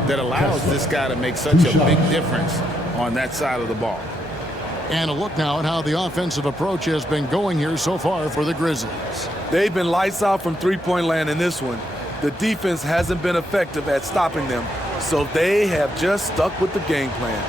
that allows this guy to make such a big difference on that side of the ball. And a look now at how the offensive approach has been going here so far for the Grizzlies. They've been lights out from three-point land in this one. The defense hasn't been effective at stopping them, so they have just stuck with the game plan.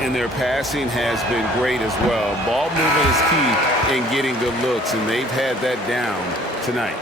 And their passing has been great as well. Ball movement is key in getting good looks, and they've had that down tonight.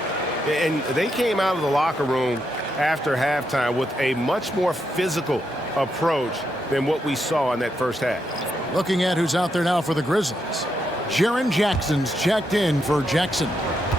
And they came out of the locker room after halftime with a much more physical approach than what we saw in that first half. Looking at who's out there now for the Grizzlies. Jaren Jackson's checked in for Jackson.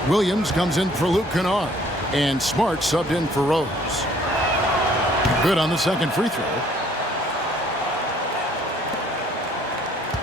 Williams comes in for Luke Kennard. And Smart subbed in for Rose. Good on the second free throw.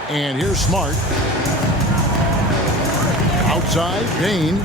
And here's Smart. Outside, Bain.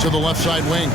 To the left side wing.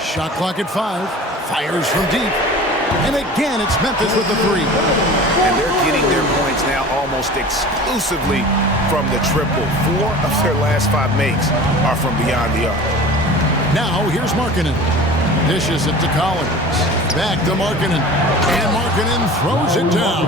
Shot clock at 5. Fires from deep. And again, it's Memphis with the three. And they're getting their points now almost exclusively from the triple. 4 of their last 5 makes are from beyond the arc. Now, here's Markkanen. Dishes it to Collins. Back to Markkanen. And Markkanen throws it down.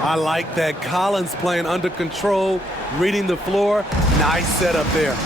I like that. Collins playing under control, reading the floor. Nice setup there.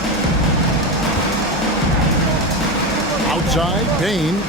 Outside, Bain.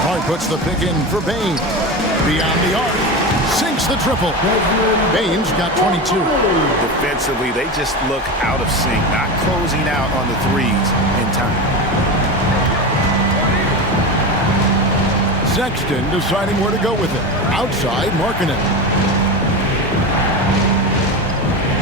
Smart puts the pick in for Bain. Beyond the arc. Sinks the triple. Bain's got 22. Defensively, they just look out of sync, not closing out on the threes in time. Sexton deciding where to go with it. Outside, Markkanen.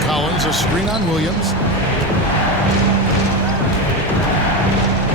Collins a screen on Williams.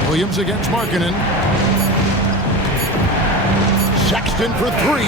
Williams against Markkanen. Sexton for 3.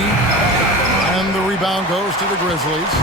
And the rebound goes to the Grizzlies.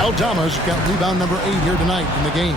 Aldama's got rebound number 8 here tonight in the game.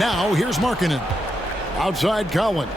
Now, here's Markkanen. Outside Collins.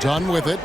Dunn with it.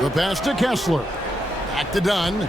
The pass to Kessler. Back to Dunn.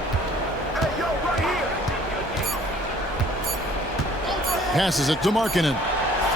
Passes it to Markkanen.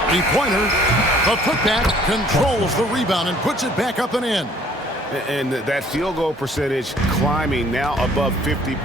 Three-pointer. The putback controls the rebound and puts it back up and in. And that field goal percentage climbing now above 50%.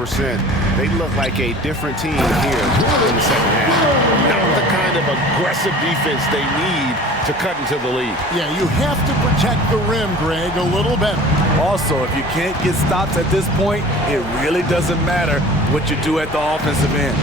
They look like a different team here in the second half. Not the kind of aggressive defense they need to cut into the lead. Yeah, you have to protect the rim, Greg, a little better. Also, if you can't get stops at this point, it really doesn't matter what you do at the offensive end.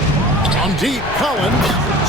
From deep, Collins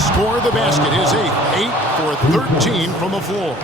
scored the basket. His 8 for 13 from the floor.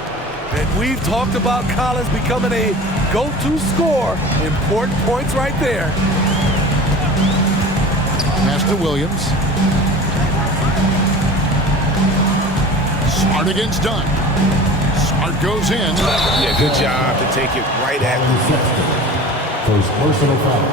And we've talked about Collins becoming a go-to scorer. Important points right there. Pass to Williams. Smart against Dunn. Smart goes in. Yeah, good job to take it right at the First personal foul.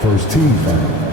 First team foul.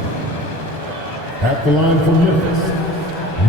At the line for Memphis,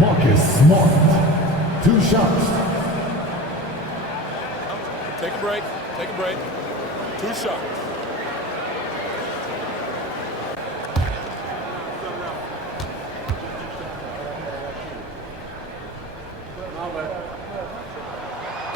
Marcus Smart. 2 shots. Take a break. Take a break. 2 shots.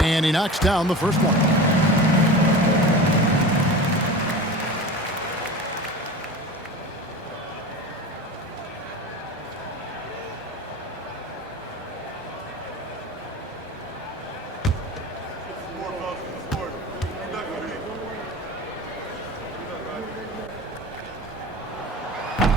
And he knocks down the first one.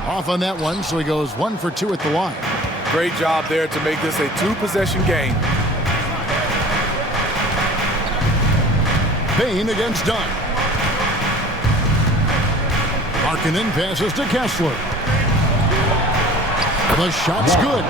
Off on that one, so he goes 1 for 2 at the line. Great job there to make this a 2-possession game. Bain against Dunn. Markkanen passes to Kessler. The shot's good.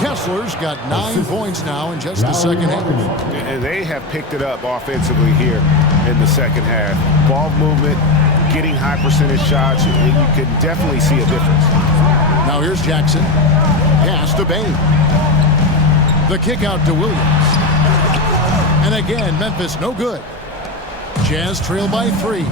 Kessler's got 9 points now in just the second half. And they have picked it up offensively here in the second half. Ball movement, getting high percentage shots, and you can definitely see a difference. Now here's Jackson. Pass to Bain. The kick out to Williams. And again, Memphis no good. Jazz trail by 3.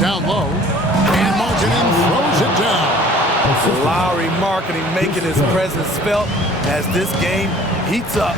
Down low. And Markkanen throws it down. Lowry Markkanen making his presence felt as this game heats up.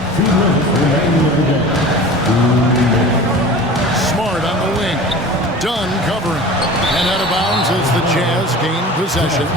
Smart on the wing. Dunn covering. And out of bounds as the Jazz gain possession.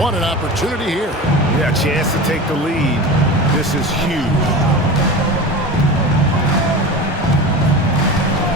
What an opportunity here. Yeah, a chance to take the lead. This is huge.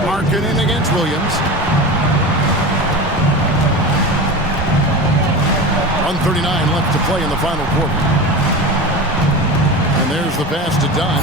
Markkanen against Williams. 1:39 left to play in the final quarter. And there's the pass to Dunn.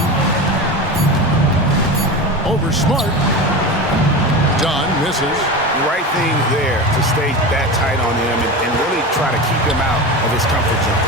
Over Smart. Dunn misses. Right thing there to stay that tight on him and really try to keep him out of his comfort zone.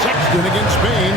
Sexton against Bain.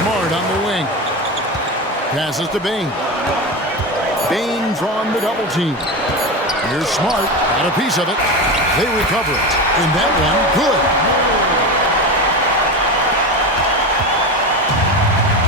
Smart on the wing. Passes to Bain. Bain drawing the double team. Here's Smart. Got a piece of it. They recover it. And that one, good.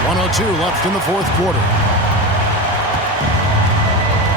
1:02 left in the fourth quarter.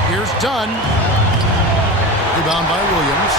Here's Dunn. Rebound by Williams.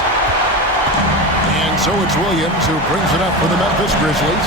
And so it's Williams who brings it up for the Memphis Grizzlies.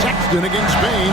Sexton against Bain.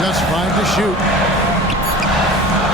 Just 5 to shoot.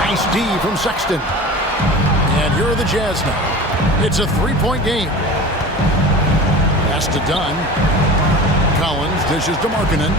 Nice D from Sexton. And here are the Jazz now. It's a 3-point game. Pass to Dunn. Collins dishes to Markkanen.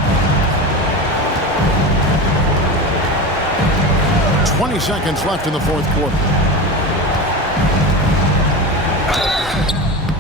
20 seconds left in the fourth quarter.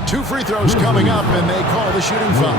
2 free throws coming up, and they call the shooting foul.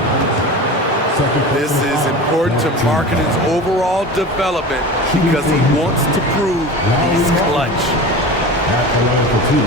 This is important to Markkanen's overall development because he wants to prove he's clutch. At the line for 2.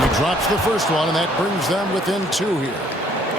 He drops the first one, and that brings them within 2 here.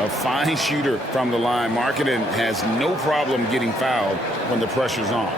A fine shooter from the line. Markkanen has no problem getting fouled when the pressure's on.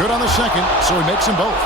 Good on the second, so he makes them both.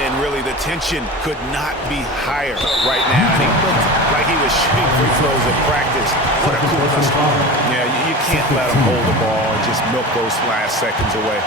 And really, the tension could not be higher right now. He looked like he was shooting free throws at practice. What a cool start. Yeah, you can't let him hold the ball and just milk those last seconds away.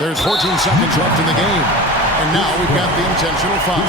There's 14 seconds left in the game. And now we've got the intentional foul.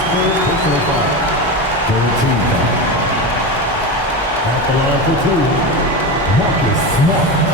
At the line for 2, Marcus Smart.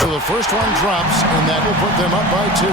So the first one drops, and that will put them up by 2.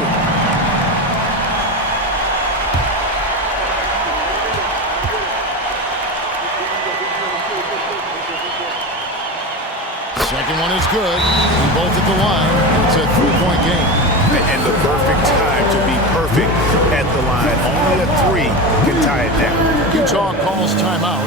Second one is good, and both at the line. It's a 3-point game. And the perfect time to be perfect at the line. Only a 3 can tie it down. Utah calls timeout.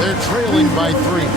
They're trailing by 3.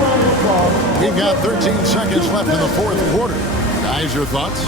We've got 13 seconds left in the fourth quarter. Guys, your thoughts?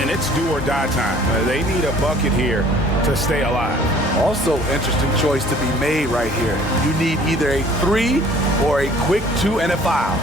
And it's do or die time. They need a bucket here to stay alive. Also, interesting choice to be made right here. You need either a 3 or a quick 2 and a foul.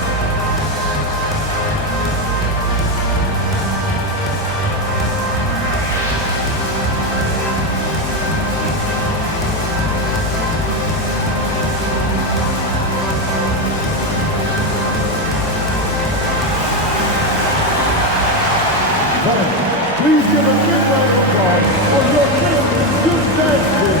Please give a big round of applause for your Christmas good dancing.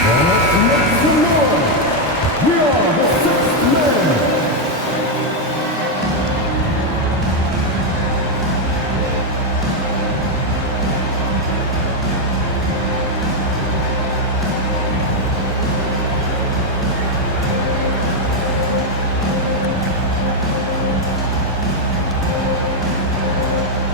And let's make some noise. We are the Sixth Men.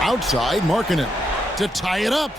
Outside, Markkanen to tie it up.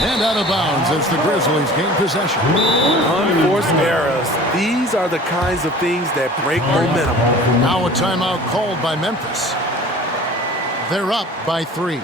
And out of bounds as the Grizzlies gain possession. Unforced errors. These are the kinds of things that break momentum. Now a timeout called by Memphis. They're up by 3.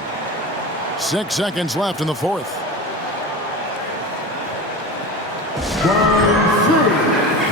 6 seconds left in the fourth. Round 3.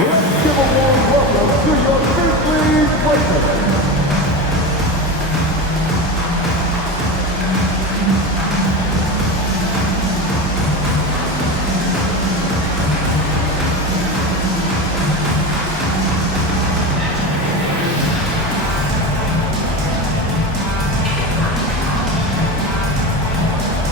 Let's give a warm welcome to your Grizzlies players.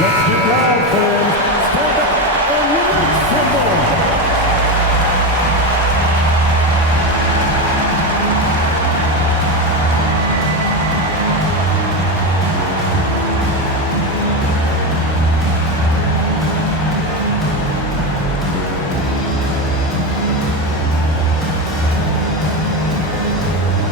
Let's get loud, fans. Stand up and make some noise.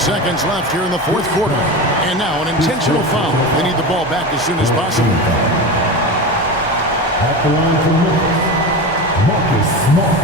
Seconds left here in the fourth quarter. And now an intentional foul. They need the ball back as soon as possible. At the line for Memphis, Marcus Smart.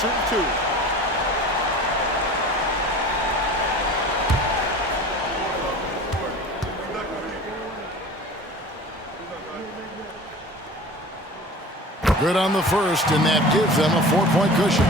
Shoot 2. Good on the first, and that gives them a 4-point cushion.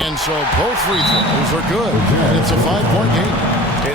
And so both free throws are good, and it's a 5-point game.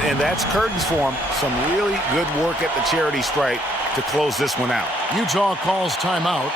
And that's curtains for him. Some really good work at the charity stripe to close this one out. Utah calls timeout.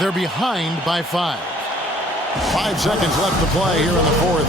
They're behind by 5. 5 seconds left to play here in the fourth.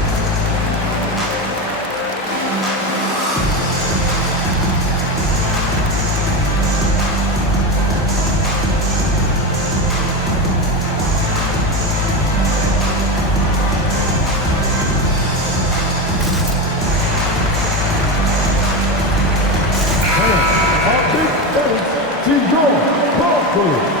forward.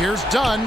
Here's Dunn.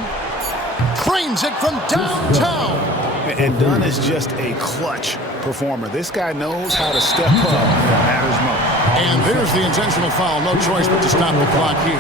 Cranes it from downtown. And Dunn is just a clutch performer. This guy knows how to step up when it matters most. And there's the intentional foul. No choice but to stop the clock here.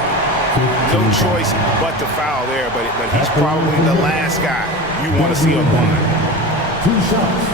No choice but to foul there, but he's probably the last guy you want to see on the line. 2 shots.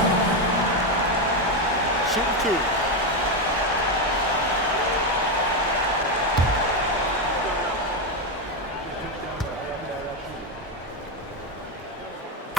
Shoot 2.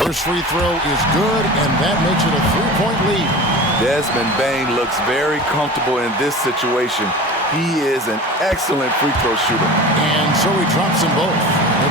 First free throw is good, and that makes it a 3-point lead. Desmond Bane looks very comfortable in this situation. He is an excellent free throw shooter. And so he drops them both.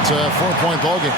It's a 4-point ballgame.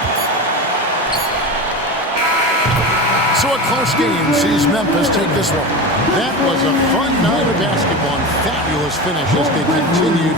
So a close game sees Memphis take this one. That was a fun night of basketball and fabulous finish as they continued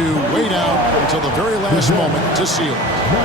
to wait out until the very last moment to seal.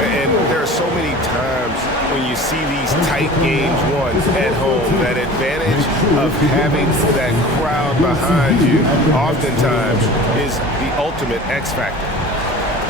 And there are so many times when you see these tight games won at home, that advantage of having that crowd behind you oftentimes is the ultimate X factor.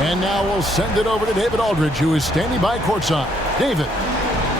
And now we'll send it over to David Aldridge, who is standing by courtside. David.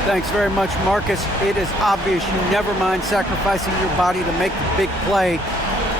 Thanks very much, Marcus. It is obvious you never mind sacrificing your body to make the big play.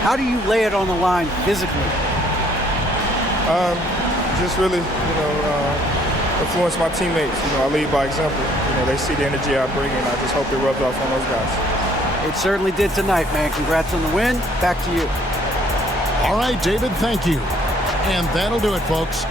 How do you lay it on the line physically? Just really, influence my teammates. I lead by example. They see the energy I bring, and I just hope it rubs off on those guys. It certainly did tonight, man. Congrats on the win. Back to you. All right, David, thank you. And that'll do it, folks.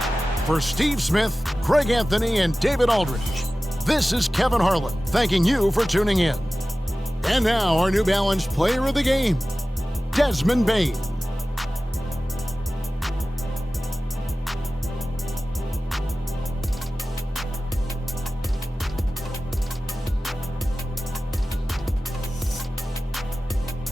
For Steve Smith, Craig Anthony, and David Aldridge, this is Kevin Harlan thanking you for tuning in. And now our New Balance player of the game, Desmond Bane.